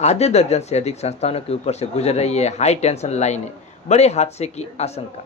आधे दर्जन से अधिक संस्थानों के ऊपर से गुजर रही है हाई टेंशन लाइनें। बड़े हादसे की आशंका।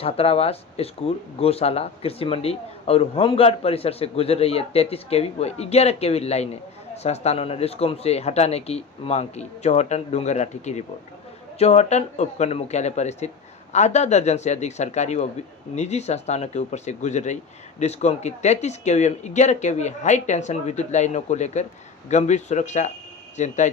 छात्रावास, स्कूल, गौशाला, कृषि मंडी और होमगार्ड परिसर से गुजर रही है 33 केवी व 11 केवी लाइनें। संस्थानों ने डिस्कॉम से हटाने की मांग की। चौहटन डूंगर राठी की रिपोर्ट। चौहटन उपखंड मुख्यालय पर स्थित आधा दर्जन से अधिक सरकारी व निजी संस्थानों के ऊपर से गुजर रही डिस्कॉम की 33 केवी एवं 11 केवी हाई टेंशन विद्युत लाइनों को लेकर गंभीर सुरक्षा चिंताएं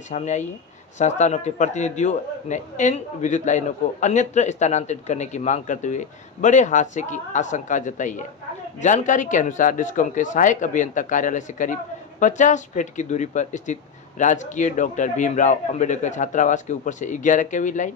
सामने आई है। संस्थानों के प्रतिनिधियों ने इन विद्युत लाइनों को अन्यत्र स्थानांतरित करने की मांग करते हुए बड़े हादसे की आशंका जताई है। जानकारी के अनुसार डिस्कॉम के सहायक अभियंता कार्यालय से करीब 50 फीट की दूरी पर स्थित राजकीय डॉक्टर भीमराव अंबेडकर छात्रावास के ऊपर से 11 केवी लाइन,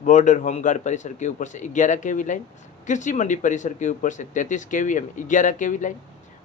बॉर्डर होमगार्ड परिसर के ऊपर से 11 केवी लाइन, कृषि मंडी परिसर के ऊपर से 33 केवी एवं 11 केवी लाइन,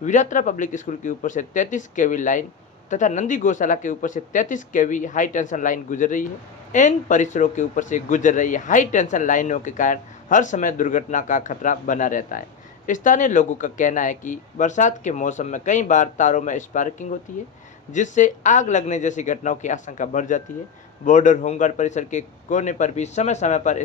वीरात्रा पब्लिक स्कूल के ऊपर से 33 केवी लाइन तथा नंदी गौशाला के ऊपर से 33 केवी हाई टेंशन लाइन गुजर रही है। इन परिसरों के ऊपर से गुजर रही हाई टेंशन लाइनों के कारण हर समय दुर्घटना का खतरा बना रहता है। स्थानीय लोगों का कहना है कि बरसात के मौसम में कई बार तारों में स्पार्किंग होती है, जिससे आग लगने जैसी घटनाओं की आशंका बढ़ जाती है। बॉर्डर होमगार्ड परिसर के कोने पर भी समय समय पर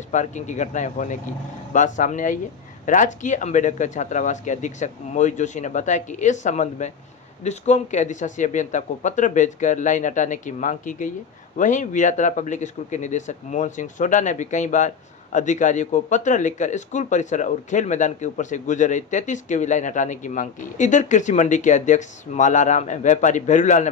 स्पार्किंग की घटनाएं होने की बात सामने आई है। राजकीय अंबेडकर छात्रावास के अधीक्षक मोहित जोशी ने बताया कि इस संबंध में डिस्कॉम के अधिशासी अभियंता को पत्र भेजकर लाइन हटाने की मांग की गई है। वहीं वीरातला पब्लिक स्कूल के निदेशक मोहन सिंह सोडा ने भी कई बार अधिकारियों को पत्र लिखकर स्कूल परिसर और खेल मैदान के ऊपर से गुजर रही 33 केवी लाइन हटाने की मांग की है। इधर कृषि मंडी के अध्यक्ष मालाराम एवं व्यापारी भैरूलाल ने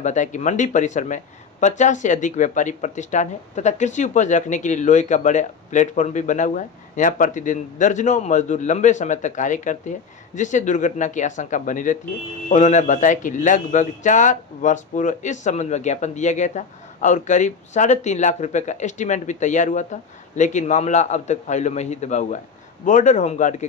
बताया कि मंडी परिसर में 50 से अधिक व्यापारी प्रतिष्ठान है तथा कृषि उपज रखने के लिए लोहे का बड़ा प्लेटफॉर्म भी बना हुआ है। यहाँ प्रतिदिन दर्जनों मजदूर लंबे समय तक कार्य करते हैं, जिससे दुर्घटना की आशंका बनी रहती है। उन्होंने बताया कि लगभग 4 वर्ष पूर्व इस संबंध में ज्ञापन दिया गया था और करीब 3.5 लाख रुपए का एस्टीमेट भी तैयार हुआ था, लेकिन मामला अब तक फाइलों में ही दबा हुआ है। बॉर्डर होमगार्ड के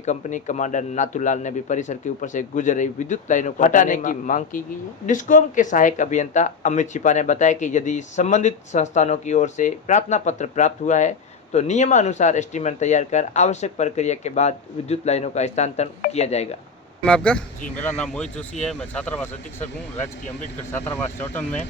कंपनी कमांडर नाथूलाल ने भी परिसर के ऊपर से गुजर रही विद्युत लाइनों को हटाने की मांग की गई है। डिस्कॉम के सहायक अभियंता अमित छिपा ने बताया कि यदि संबंधित संस्थानों की ओर से प्रार्थना पत्र प्राप्त हुआ है तो नियमानुसार एस्टीमेट तैयार कर आवश्यक प्रक्रिया के बाद विद्युत लाइनों का स्थानांतरण किया जाएगा। आपका? जी, मेरा नाम मोहित जोशी है। मैं छात्रावास अधीक्षक हूँ राजकीय अंबेडकर छात्रावास चौटन में।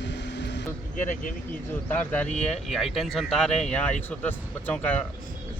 तो 11 केवी की जो तार जा रही है ये हाई टेंशन तार है। यहाँ 110 बच्चों का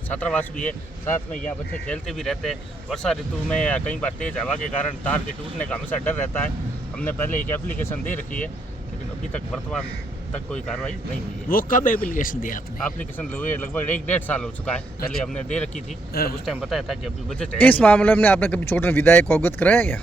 छात्रावास भी है, साथ में यहाँ बच्चे खेलते भी रहते हैं। वर्षा ऋतु में या कई बार तेज हवा के कारण तार के टूटने का हमेशा डर रहता है। हमने पहले एक एप्लीकेशन दे रखी है, लेकिन अभी तक वर्तमान तक कोई कार्रवाई नहीं हुई है। वो कब एप्लीकेशन दिया आपने? एप्लीकेशन हुए लगभग 1-1.5 साल हो चुका है। पहले हमने दे रखी थी, तब उस टाइम बताया था कि अभी बजट है। इस मामले में आपने कभी चौटन विधायक को अवगत कराया क्या?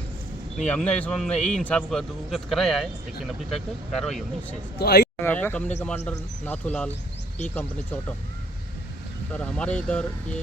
नहीं, हमने इस मामले में ई इंसाफ को अवगत कराया है, लेकिन अभी तक कार्रवाई होनी शेष। तो आई कंपनी कमांडर नाथूलाल, ई कंपनी चौटन। सर, हमारे इधर ये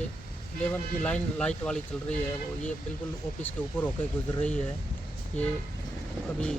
11 की लाइन लाइट वाली चल रही है, वो ये बिल्कुल ऑफिस के ऊपर होकर गुजर रही है। ये कभी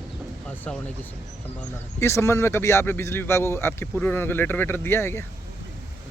हादसा होने की संभावना है। इस संबंध में कभी आपने बिजली विभाग को आपके पूर्व को लेटर वेटर दिया है क्या?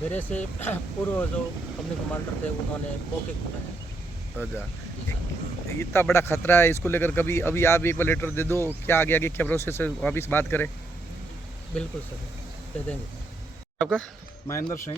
मेरे से पूर्व जो कंपनी कमांडर थे उन्होंने मौखिक बताया। अच्छा, इतना बड़ा खतरा है, इसको लेकर कभी अभी आप एक बार लेटर दे दो, क्या आगे आगे क्या प्रोसेस है, वापिस बात करें। बिल्कुल सर, दे देंगे। आपका? महेंद्र सिंह।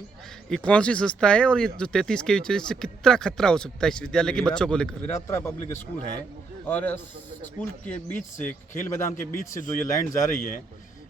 ये कौन सी संस्था है और ये जो 33 के इससे कितना खतरा हो सकता है इस विद्यालय के बच्चों को लेकर? वीरात्रा पब्लिक स्कूल है और स्कूल के बीच से, खेल मैदान के बीच से जो ये लाइन जा रही है,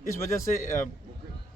इस वजह से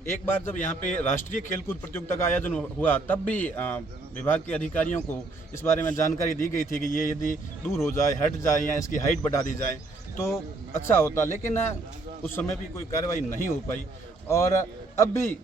एक बार जब यहाँ पे राष्ट्रीय खेलकूद प्रतियोगिता का आयोजन हुआ तब भी विभाग के अधिकारियों को इस बारे में जानकारी दी गई थी कि ये यदि दूर हो जाए, हट जाए या इसकी हाइट बढ़ा दी जाए तो अच्छा होता, लेकिन उस समय भी कोई कार्रवाई नहीं हो पाई। और अब भी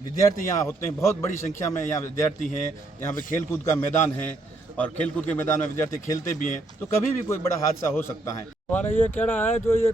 विद्यार्थी यहाँ होते हैं, बहुत बड़ी संख्या में यहाँ विद्यार्थी हैं। यहाँ पे खेलकूद का मैदान है और खेलकूद के मैदान में विद्यार्थी खेलते भी हैं, तो कभी भी कोई बड़ा हादसा हो सकता है। हमारा ये कहना है जो ये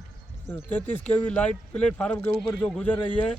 33 केवी लाइट प्लेटफार्म के ऊपर जो गुजर रही है,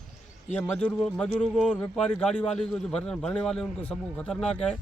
ये मजदूरों को और व्यापारी गाड़ी वाले को जो भरने वाले उनको सबको खतरनाक है,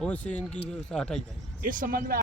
वैसे इनकी व्यवस्था हटाई जाए। इस संबंध में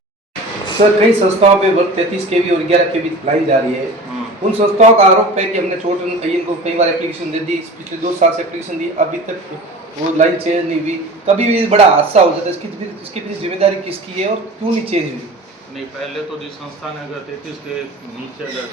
सर, कई संस्थाओं पे 33 केवी और 11 केवी लाइन जा रही है। उन संस्थाओं का आरोप है कि हमने चोटन इनको कई बार एप्लीकेशन दे दी, पिछले 2 साल से एप्लीकेशन दी, अभी तक वो लाइन चेंज नहीं हुई। कभी भी बड़ा हादसा हो जाता है, इसकी पीछे जिम्मेदारी किसकी है और क्यों नहीं चेंज हुई? नहीं, पहले तो जिस संस्था ने अगर 33 के नीचे अगर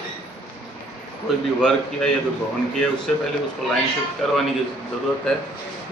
कोई भी वर्क किया या कोई भवन किया, उससे पहले उसको लाइन शिफ्ट करवाने की ज़रूरत है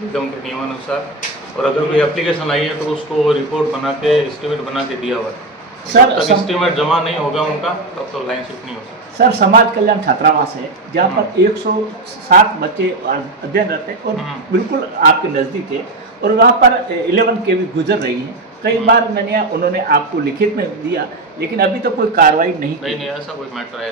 निगम के नियमानुसार। और अगर कोई एप्लीकेशन आई है तो उसको रिपोर्ट बना के, एस्टीमेट बना के दिया हुआ है। सर, तब एस्टीमेट जमा नहीं होगा उनका, तब तो लाइन शिफ्ट नहीं होगा। सर समाज कल्याण छात्रावास है जहाँ पर 160 बच्चे अध्ययनरत हैं और बिल्कुल आपके नज़दीक है और वहाँ पर 11 केवी गुजर रही है। कई बार मैंने उन्होंने आपको लिखित में दिया लेकिन अभी तो कोई कार्रवाई नहीं की। नहीं ऐसा कोई मैटर है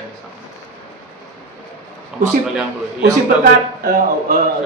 नहीं सामने। उसी प्रकार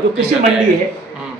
जो कृषि मंडी है,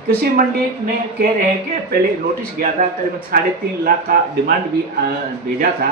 कृषि मंडी ने कह रहे हैं कि पहले नोटिस गया था, करीबन 3.5 लाख का डिमांड भी भेजा था।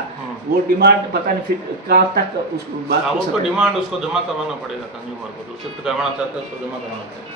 वो डिमांड पता नहीं फिर कहाँ तक उस बात को उसको डिमांड उसको जमा करवाना पड़ेगा कंज्यूमर को, जो शिफ्ट करवाना चाहता है उसको जमा करवाना पड़ेगा।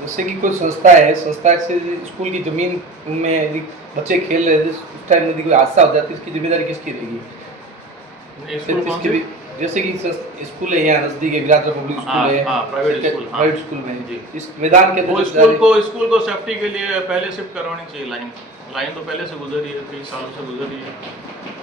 जैसे कि कोई संस्था है, संस्था से स्कूल की जमीन में यदि बच्चे खेल रहे थे उस टाइम यदि कोई हादसा हो जाता है इसकी जिम्मेदारी किसकी रहेगी? जैसे कि स्कूल है यहाँ नजदीक है, विराट पब्लिक स्कूल है, प्राइवेट स्कूल में इस मैदान के स्कूल को सेफ्टी के लिए पहले शिफ्ट करवानी चाहिए। लाइन तो पहले से गुजरी है, कई सालों से गुजरी है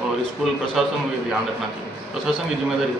और स्कूल प्रशासन में ध्यान रखना चाहिए, प्रशासन की जिम्मेदारी है।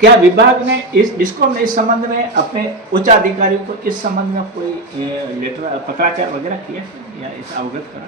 क्या विभाग ने इस डिस्कॉम ने इस संबंध में अपने उच्च अधिकारियों को इस संबंध में कोई लेटर पत्राचार वगैरह किया या इस अवगत करा?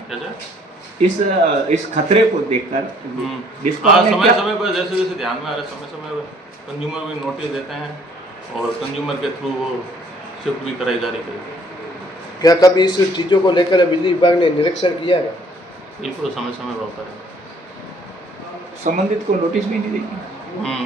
इस खतरे को देखकर समय पर जैसे ध्यान में आ रहा है, समय कंज्यूमर भी नोटिस देते हैं और कंज्यूमर के थ्रू वो शिफ्ट भी कराई जा रही है। क्या कभी इस चीज़ों को लेकर बिजली विभाग ने निरीक्षण किया है? बिल्कुल समय पर होता है। संबंधित को नोटिस भी नहीं देते?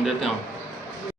देते हैं।